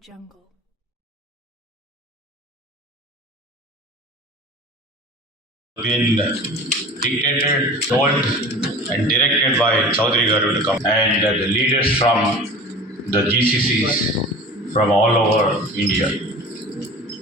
Jungle. Been dictated, told, and directed by Chaudhary Garu to come, and the leaders from the GCCs from all over India.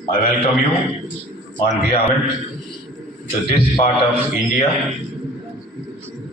I welcome you on behalf to this part of India,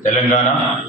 Telangana,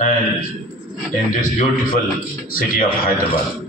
and in this beautiful city of Hyderabad.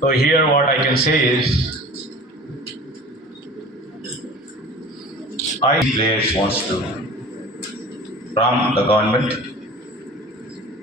So here, what I can say is, players wants to from the government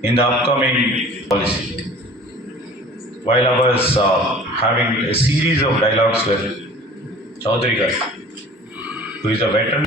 in the upcoming policy. While I was having a series of dialogues with Chaudhary Garu, who is a veteran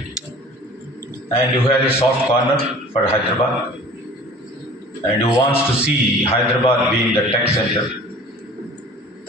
and who has a soft corner for Hyderabad and who wants to see Hyderabad being the tech center.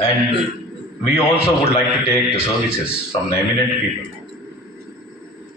And we also would like to take the services from the eminent people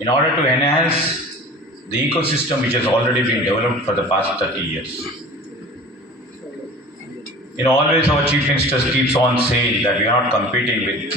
in order to enhance the ecosystem which has already been developed for the past 30 years. Always our Chief Minister keeps on saying that we are not competing with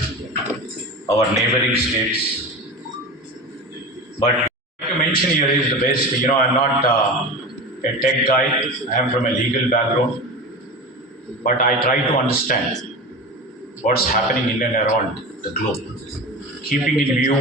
our neighboring states. But to mention here is the best. I'm not a tech guy. I am from a legal background. But I try to understand what's happening in and around the globe, keeping in view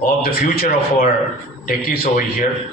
of the future of our techies over here,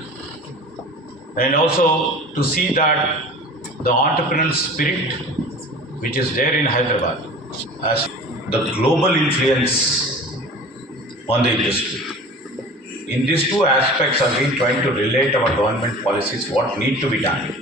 and also to see that the entrepreneurial spirit which is there in Hyderabad as the global influence on the industry. In these two aspects, I've been trying to relate our government policies, what need to be done.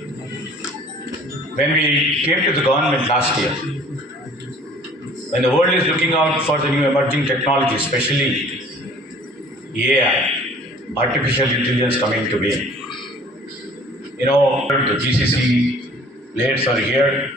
When we came to the government last year, when the world is looking out for the new emerging technology, especially AI, artificial intelligence coming to be, the GCC players are here.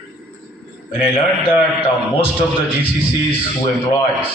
When I learned that most of the GCCs who employs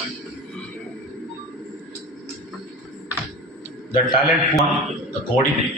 the talent pool, the coding.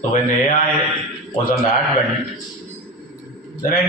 So when the AI was on the advent, then I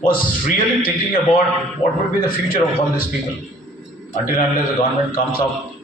was really thinking about what would be the future of all these people. Until unless the government comes up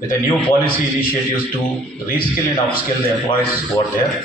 with a new policy initiatives to reskill and upskill the employees who are there,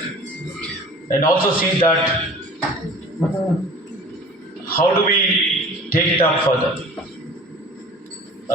and also see that how do we take it up further.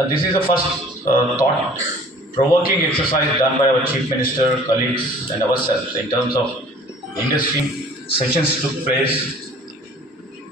This is the first thought-provoking exercise done by our Chief Minister, colleagues, and ourselves in terms of industry. Sessions took place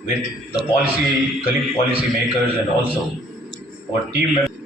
with the policy makers, and also our team members.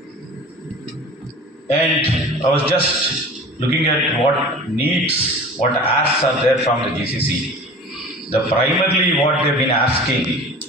And I was just looking at what needs, what asks are there from the GCC. The primarily what they've been asking,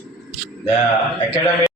the academic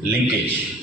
linkage.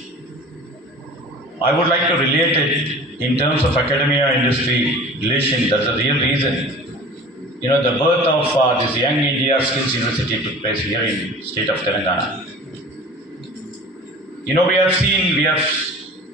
I would like to relate it in terms of academia industry relation. That's the real reason. The birth of this Young India Skills University took place here in state of Telangana. We have,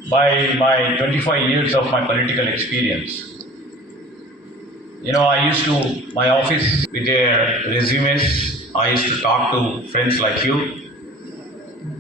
by my 25 years of my political experience, my office with their resumes, I used to talk to friends like you.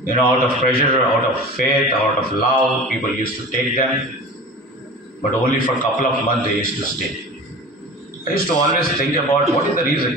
Out of pressure, out of faith, out of love, people used to take them, but only for a couple of months they used to stay. I used to always think about what is the reason.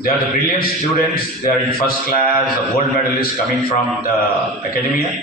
They are the brilliant students, they are in first class, the gold medalists coming from the academia,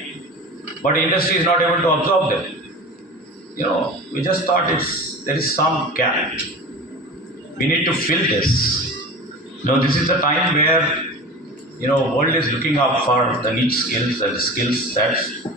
but the industry is not able to absorb them. We just thought there is some gap. We need to fill this. This is the time where world is looking up for the niche skills and the skill sets.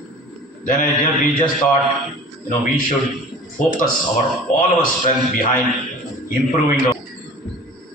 Then we just thought, we should focus all our strength behind improving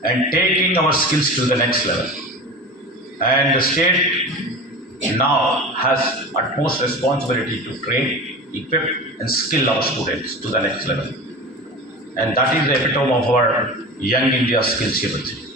and taking our skills to the next level. And the state now has utmost responsibility to train, equip, and skill our students to the next level. And that is the epitome of our Young India Skills University.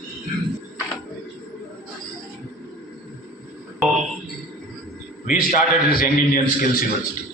So, we started this Young Indian Skills University.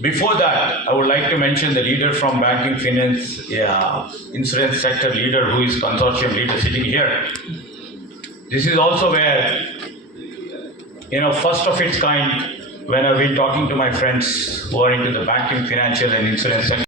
Before that, I would like to mention the leader from banking, finance, insurance sector leader who is consortium leader sitting here. This is also where, first of its kind, when I've been talking to my friends who are into the banking, financial, and insurance sector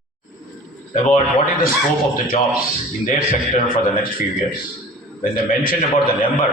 about what is the scope of the jobs in their sector for the next few years. When they mentioned about the number,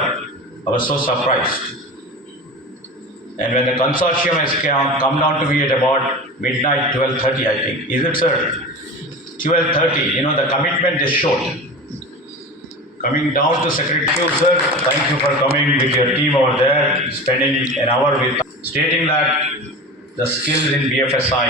I was so surprised. And when the consortium has come down to be at about midnight, 12:30, I think. Is it, sir? 12:30, the commitment they showed. Coming down to Secretary, sir, thank you for coming with your team over there, spending an hour with, stating that the skills in BFSI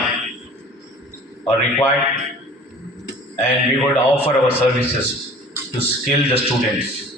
are required and we would offer our services to skill the students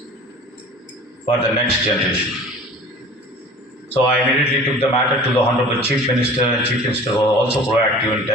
for the next generation. So I immediately took the matter to the Honorable Chief Minister, and Chief Minister was also proactive in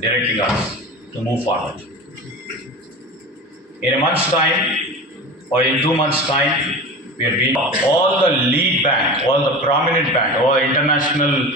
directing us to move forward. In a month's time, or in 2 months' time, we have been all the lead bank, all the prominent bank, all international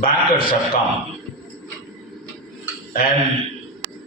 bankers have come, and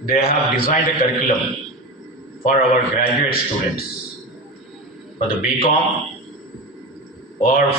they have designed a curriculum for our graduate students, for the BCom or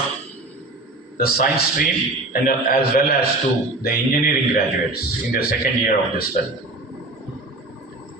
the science stream, and as well as to the engineering graduates in the second year of this study.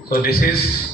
So this is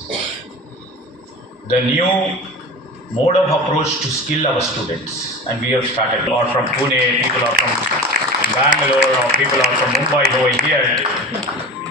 the new mode of approach to skill our students, and we have started. Or from Pune, people are from Bangalore, or people are from Mumbai over here.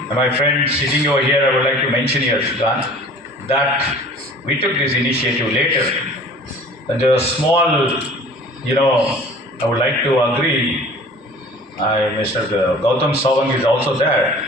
And my friend sitting over here, I would like to mention here, Sudhan, that we took this initiative later. And there was small, I would like to agree, Mr. Gautam Sawang is also there.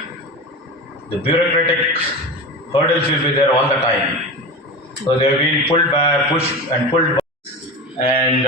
The bureaucratic hurdles will be there all the time. So they have been pulled back, pushed and pulled back. And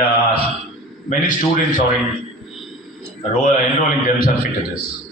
many students are enrolling themselves into this.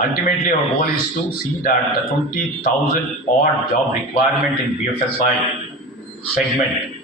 Ultimately, our goal is to see that the 20,000 odd job requirement in BFSI segment,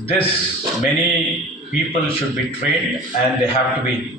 this many people should be trained and they have to be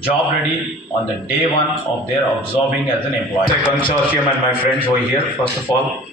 job ready on the day one of their absorbing as an employee. The consortium and my friends over here, first of all,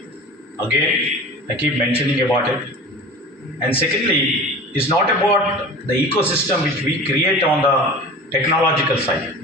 again, I keep mentioning about it. And secondly, it's not about the ecosystem which we create on the technological side.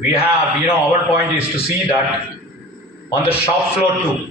We have, our point is to see that on the shop floor too,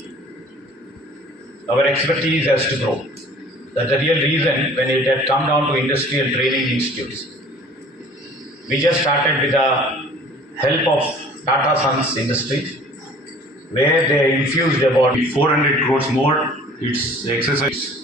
our expertise has to grow. That's the real reason when it had come down to industrial training institutes. We just started with the help of Tata Sons Industries, where they infused about 400 crores more its exercise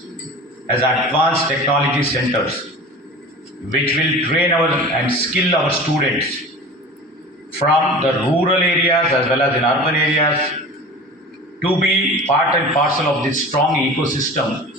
as advanced technology centers, which will train and skill our students from the rural areas as well as in urban areas to be part and parcel of this strong ecosystem,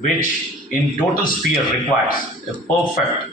which in total sphere requires a perfect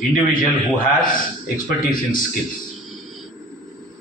individual who has expertise in skills.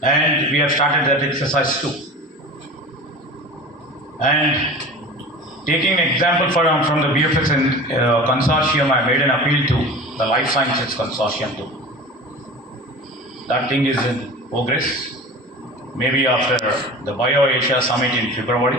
And we have started that exercise too. And taking an example from the BFS consortium, I made an appeal to the Life Sciences Consortium too. That thing is in progress. Maybe after the BioAsia Summit in February,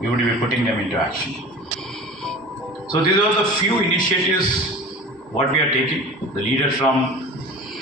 we would be putting them into action. So these are the few initiatives what we are taking. The leaders from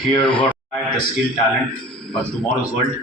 here who are the skilled talent for tomorrow's world.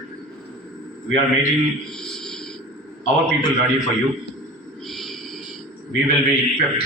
We are making our people ready for you. We will be equipped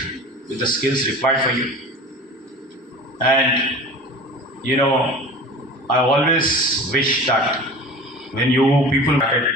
with the skills required for you. And I always wish that when you people started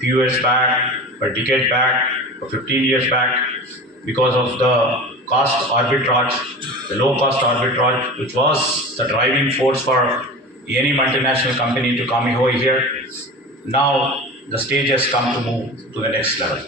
few years back, or a decade back, or 15 years back, because of the cost arbitrage, the low cost arbitrage, which was the driving force for any multinational company to come over here, now the stage has come to move to the next level.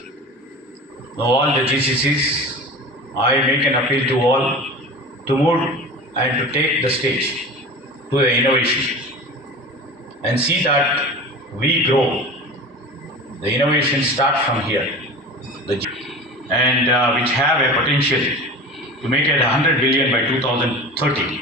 Now all the GCCs, I make an appeal to all to move and to take the stage to the innovation and see that we grow. The innovation starts from here, and which have a potential to make it 100 billion by 2030.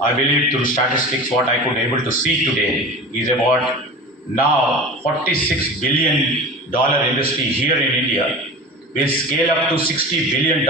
I believe through statistics, what I could able to see today is about now $46 billion industry here in India will scale up to $60 billion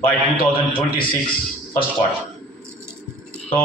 by 2026 first quarter. So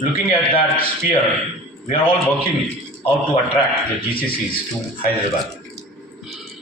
looking at that sphere, we are all working how to attract the GCCs to Hyderabad.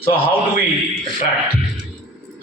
So how do we attract?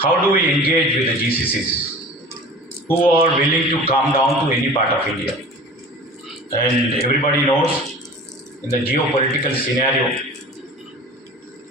How do we engage with the GCCs who are willing to come down to any part of India? And everybody knows in the geopolitical scenario,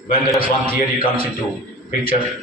when there is one theory comes into picture,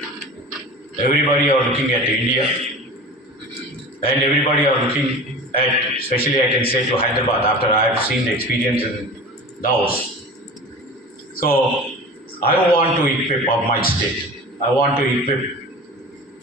everybody are looking at India and everybody are looking at, especially I can say to Hyderabad after I have seen the experience in Laos. So I want to equip my state. I want to equip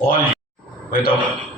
all you with the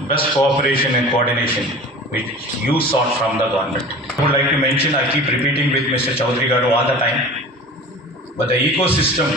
best cooperation and coordination which you sought from the government. I would like to mention, I keep repeating with Mr. Chaudhary Garu all the time, but the ecosystem,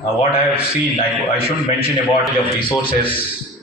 what I have seen, I shouldn't mention about the resources,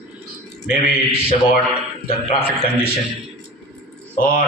maybe it's about the traffic congestion or,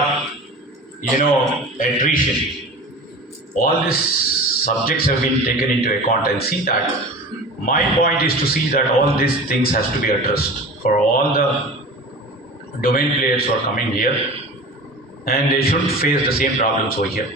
attrition. All these subjects have been taken into account and see that. My point is to see that all these things has to be addressed for all the domain players who are coming here, and they shouldn't face the same problems over here.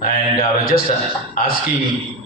And I was just asking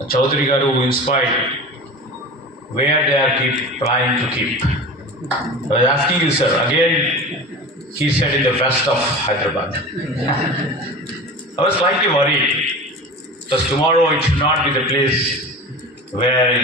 Chaudhary Garu, who inspired, where they are planning to keep. I was asking you, sir, again, he said in the west of Hyderabad. I was slightly worried, because tomorrow it should not be the place where,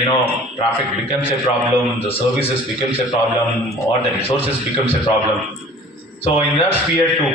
traffic becomes a problem, the services becomes a problem, or the resources becomes a problem. So in that sphere too,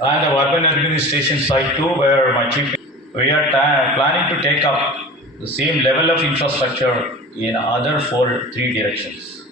and the urban administration side too, where my chief, we are planning to take up the same level of infrastructure in other three directions.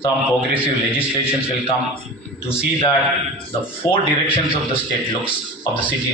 Some progressive legislations will come to see that the four directions of the city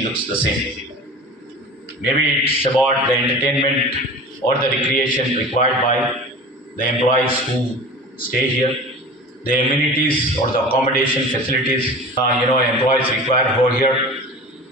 looks the same. Maybe it's about the entertainment or the recreation required by the employees who stay here, the amenities or the accommodation facilities, employees require over here.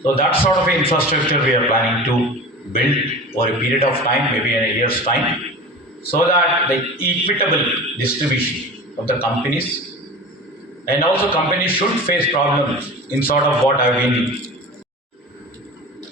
So that sort of infrastructure we are planning to build over a period of time, maybe in a year's time, so that the equitable distribution of the companies, and also companies should face problems in sort of what I've been.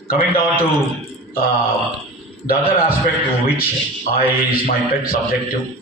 Coming down to the other aspect which is my pet subject to,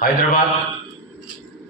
Hyderabad,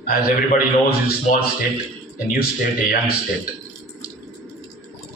as everybody knows, is a small state, a new state, a young state.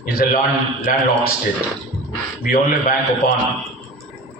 It's a landlocked state. We only bank upon,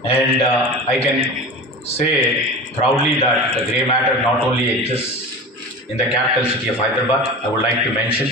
and I can say proudly that the grey matter not only exists in the capital city of Hyderabad. I would like to mention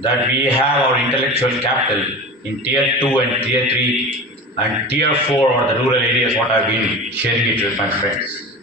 that we have our intellectual capital in Tier 2 and Tier 3 and Tier 4 or the rural areas, what I've been sharing it with my friends.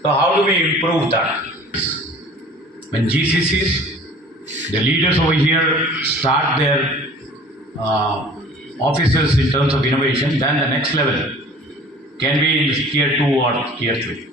So how do we improve that? When GCCs, the leaders over here start their offices in terms of innovation, then the next level can be in Tier 2 or Tier 3,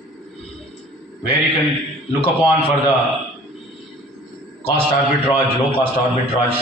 where you can look upon for the cost arbitrage, low cost arbitrage,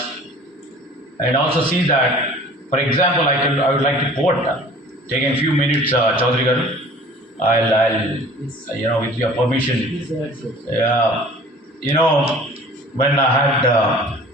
and also see that, for example, I would like to quote, taking a few minutes, Chaudhary Garu, I'll with your permission, when I had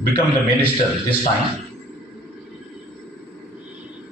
become the minister this time,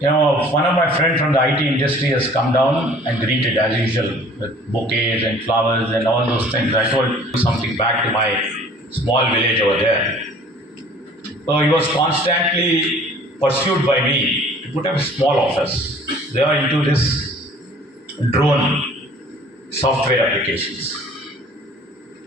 one of my friends from the IT industry has come down and greeted as usual with bouquets and flowers and all those things. I told something back to my small village over there. So he was constantly pursued by me to put up a small office. They are into this drone software applications.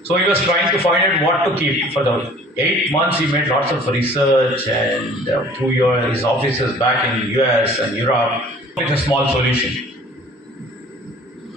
So he was trying to find out what to keep. For the 8 months, he made lots of research, and through his offices back in US and Europe, it's a small solution.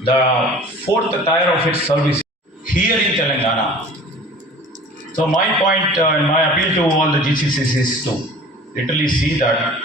The fourth tier of its service here in Telangana. So my point and my appeal to all the GCCs is to literally see that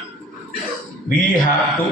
we have to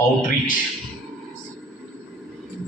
outreach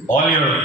all your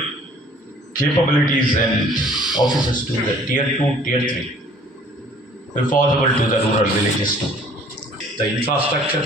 capabilities and offices to the tier 2, tier 3, if possible to the rural villages too. The infrastructure,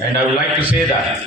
and I would like to say that,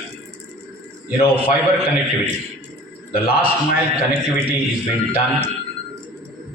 fiber connectivity, the last mile connectivity is being done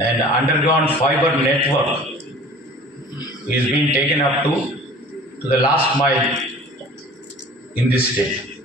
and underground fiber network is being taken up to the last mile in this state.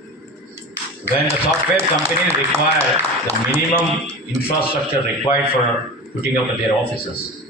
When the software companies require the minimum infrastructure required for putting up their offices,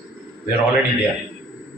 we are already there.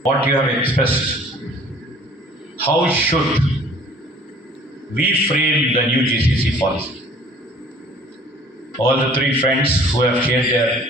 What you have expressed, how should we frame the new GCC policy? All the three friends who have shared their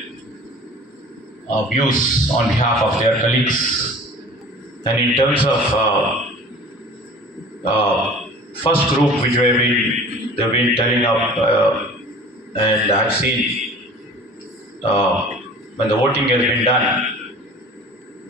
views on behalf of their colleagues, and in terms of first group which they've been telling up, and I've seen when the voting has been done,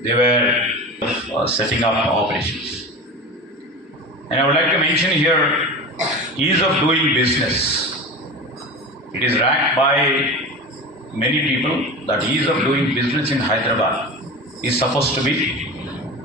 they were setting up operations. And I would like to mention here ease of doing business. It is ranked by many people that ease of doing business in Hyderabad is supposed to be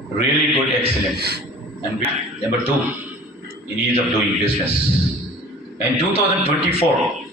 really good, excellent. And number 2 in ease of doing business. In 2024,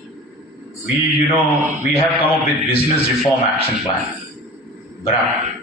we have come up with Business Reform Action Plan, BRAP,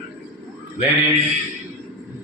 wherein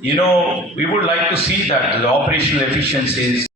we would like to see that the operational efficiencies